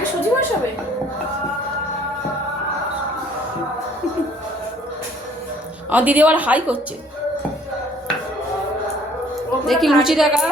আগে সুজি বসাবে। আমার দিদি আবার হাই করছে, দেখি লুচি দেখা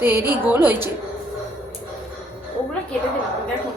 তেরি গোল হয়েছে। ওগুলো কেটে দেবো দেখো।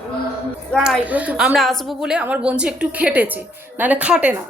আমরা আসবো বলে আমার বোনঝি একটু খেটেছে, নাহলে খাটে না।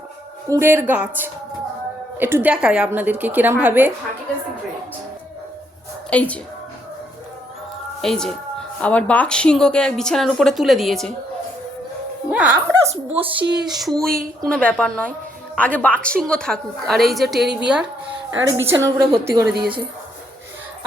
কুঁড়ের গাছ একটু দেখাই আপনাদেরকে কিরম ভাবে। এই যে এই যে আবার বাঘ সিংহকে এক বিছানার উপরে তুলে দিয়েছে। আমরা বসি শুই কোনো ব্যাপার নয়, আগে বাঘ সিংহ থাকুক। আর এই যে টেরি বিয়ার একটা বিছানার উপরে ভর্তি করে দিয়েছে।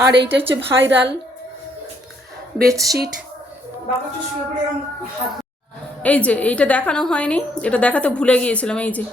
আর এইটা হচ্ছে ভাইরাল বেডশিট। এই যে এইটা দেখানো হয়নি, এটা দেখাতে ভুলে গিয়েছিলাম। এই যে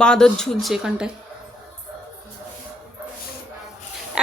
বাদর ঝুলছে এখানটায়।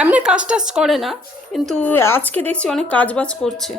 এমনি কাজ টাজ করে না, কিন্তু আজকে দেখছি অনেক কাজ বাজ করছে।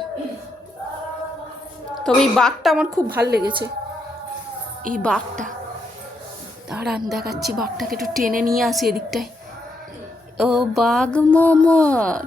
তবে এই বাঘটা আমার খুব ভাল লেগেছে। এই বাঘটা দাঁড়ান দেখাচ্ছি, বাঘটাকে একটু টেনে নিয়ে আসি এদিকটায়। ও বাঘ মামা,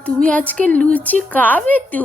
তুমি আজকে লুচি খাবে তো?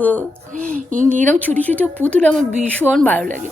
এরকম ছোটো ছোটো পুতুল আমার ভীষণ ভালো লাগে।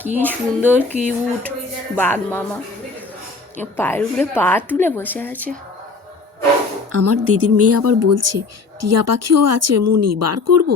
কি সুন্দর কিউট বাঘ মামা, পায়ের উপরে পা তুলে বসে আছে। আমার দিদির মেয়ে আবার বলছে টিয়া পাখিও আছে মুনি, বার করব?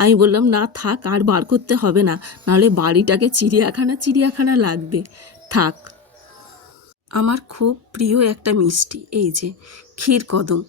আমি বললাম না থাক, আর বার করতে হবে না, নাহলে বাড়িটাকে চিড়িয়াখানা চিড়িয়াখানা লাগবে, থাক। আমার খুব প্রিয় একটা মিষ্টি এই যে ক্ষীরকদম।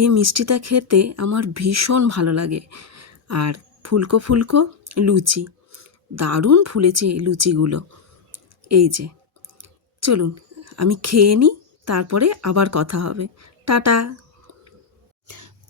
এই মিষ্টিটা খেতে আমার ভীষণ ভালো লাগে। আর ফুলকো ফুলকো লুচি, দারুণ ফুলেছে এই লুচিগুলো। এই যে চলুন আমি খেয়ে নিই, তারপরে আবার কথা হবে। টাটা।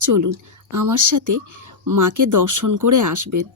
চলুন আমার সাথে মাকে দর্শন করে আসবেন।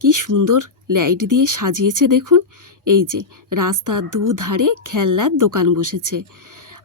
কি সুন্দর লাইট দিয়ে সাজিয়েছে দেখুন। এই যে রাস্তার দুধারে খেলনার দোকান বসেছে।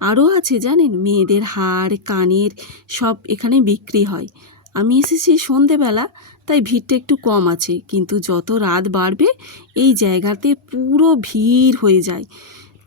আরও আছে জানেন, মেয়েদের হার কানের সব এখানে বিক্রি হয়। আমি এসেছি সন্ধেবেলা, তাই ভিড়টা একটু কম আছে, কিন্তু যত রাত বাড়বে এই জায়গাতে পুরো ভিড় হয়ে যায়,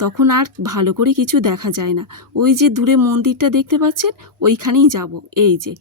তখন আর ভালো করে কিছু দেখা যায় না। ওই যে দূরে মন্দিরটা দেখতে পাচ্ছেন, ওইখানেই যাব। এই যে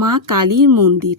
মা কালীর মন্দির,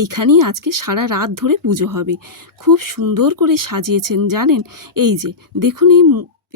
এইখানেই আজকে সারা রাত ধরে পুজো হবে। খুব সুন্দর করে সাজিয়েছেন জানেন। এই যে দেখুন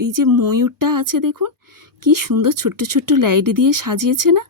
এই যে ময়ূরটা আছে দেখুন, কি সুন্দর ছোট্ট ছোট্ট লাইট দিয়ে সাজিয়েছে না?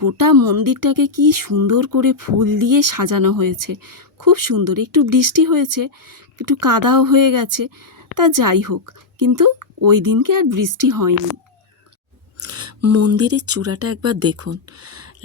গোটা মন্দিরটাকে কি সুন্দর করে ফুল দিয়ে সাজানো হয়েছে, খুব সুন্দর। একটু বৃষ্টি হয়েছে, একটু কাদাও হয়ে গেছে, তা যাই হোক, কিন্তু ওই দিনকে আর বৃষ্টি হয়নি। মন্দিরের চূড়াটা একবার দেখুন,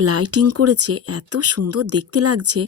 লাইটিং করেছে, এত সুন্দর দেখতে লাগছে।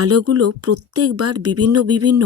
আলোগুলো প্রত্যেকবার বিভিন্ন বিভিন্ন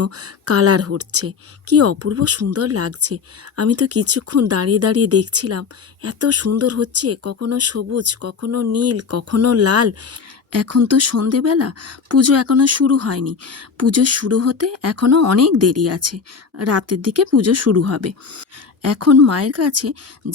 কালার হচ্ছে, কি অপূর্ব সুন্দর লাগছে। আমি তো কিছুক্ষণ দাঁড়িয়ে দাঁড়িয়ে দেখছিলাম, এত সুন্দর হচ্ছে, কখনো সবুজ, কখনো নীল, কখনো লাল। এখন তো সন্ধেবেলা, পুজো এখনও শুরু হয়নি। পুজো শুরু হতে এখনও অনেক দেরি আছে, রাতের দিকে পুজো শুরু হবে। এখন মায়ের কাছে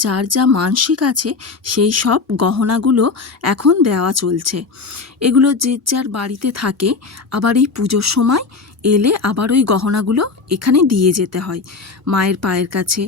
যার যা মানসিক আছে সেই সব গহনাগুলো এখন দেওয়া চলছে। এগুলো যে যার বাড়িতে থাকে, আবার এই পুজোর সময় এলে আবার ওই গহনাগুলো এখানে দিয়ে যেতে হয় মায়ের পায়ের কাছে,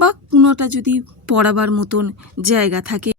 বা কোনোটা যদি পরাবার মতন জায়গা থাকে।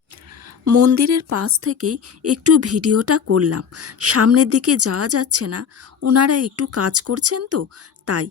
মন্দিরের পাশ থেকেই একটু ভিডিওটা করলাম, সামনের দিকে যাওয়া যাচ্ছে না, ওনারা একটু কাজ করছেন তো তাই।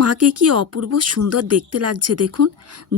মাকে কি অপূর্ব সুন্দর দেখতে লাগছে দেখুন,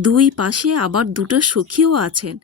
দুই পাশে আবার দুটো সখীও আছেন,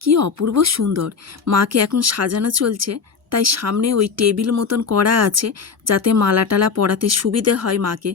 কি অপূর্ব সুন্দর। মাকে এখন সাজানো চলছে, তাই সামনে ওই টেবিল মতন করা আছে যাতে মালা টালা পরাতে সুবিধে হয় মাকে।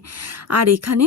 আর এখানে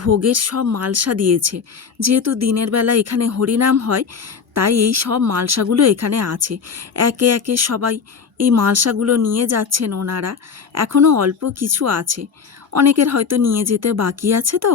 ভোগের সব মালসা দিয়েছে, যেহেতু দিনের বেলা এখানে হরিনাম হয়, তাই এই সব মালসাগুলো এখানে আছে। একে একে সবাই এই মালসাগুলো নিয়ে যাচ্ছেন ওনারা। এখনও অল্প কিছু আছে, অনেকের হয়তো নিয়ে যেতে বাকি আছে, তো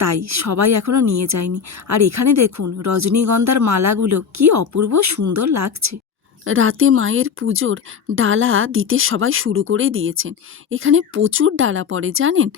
তাই সবাই এখনও নিয়ে যায়নি। আর এখানে দেখুন রজনীগন্ধার মালাগুলো কি অপূর্ব সুন্দর লাগছে। রাতে মায়ের পুজোর ডালা দিতে সবাই শুরু করে দিয়েছেন। এখানে প্রচুর ডালা পড়ে জানেন,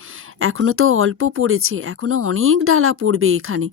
এখনও তো অল্প পড়েছে, এখনও অনেক ডালা পড়বে এখানে।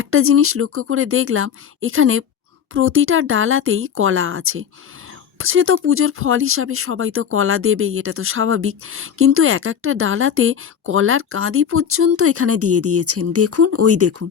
একটা জিনিস লক্ষ্য করে দেখলাম, এখানে প্রতিটা ডালাতেই কলা আছে। সে তো পুজোর ফল হিসাবে সবাই তো কলা দেবেই, এটা তো স্বাভাবিক, কিন্তু এক একটা ডালাতে কলার কাঁদি পর্যন্ত এখানে দিয়ে দিয়েছেন। দেখুন, ওই দেখুন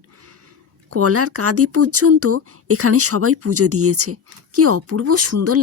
কলার কাঁদি পর্যন্ত এখানে সবাই পুজো দিয়েছে, কি অপূর্ব সুন্দর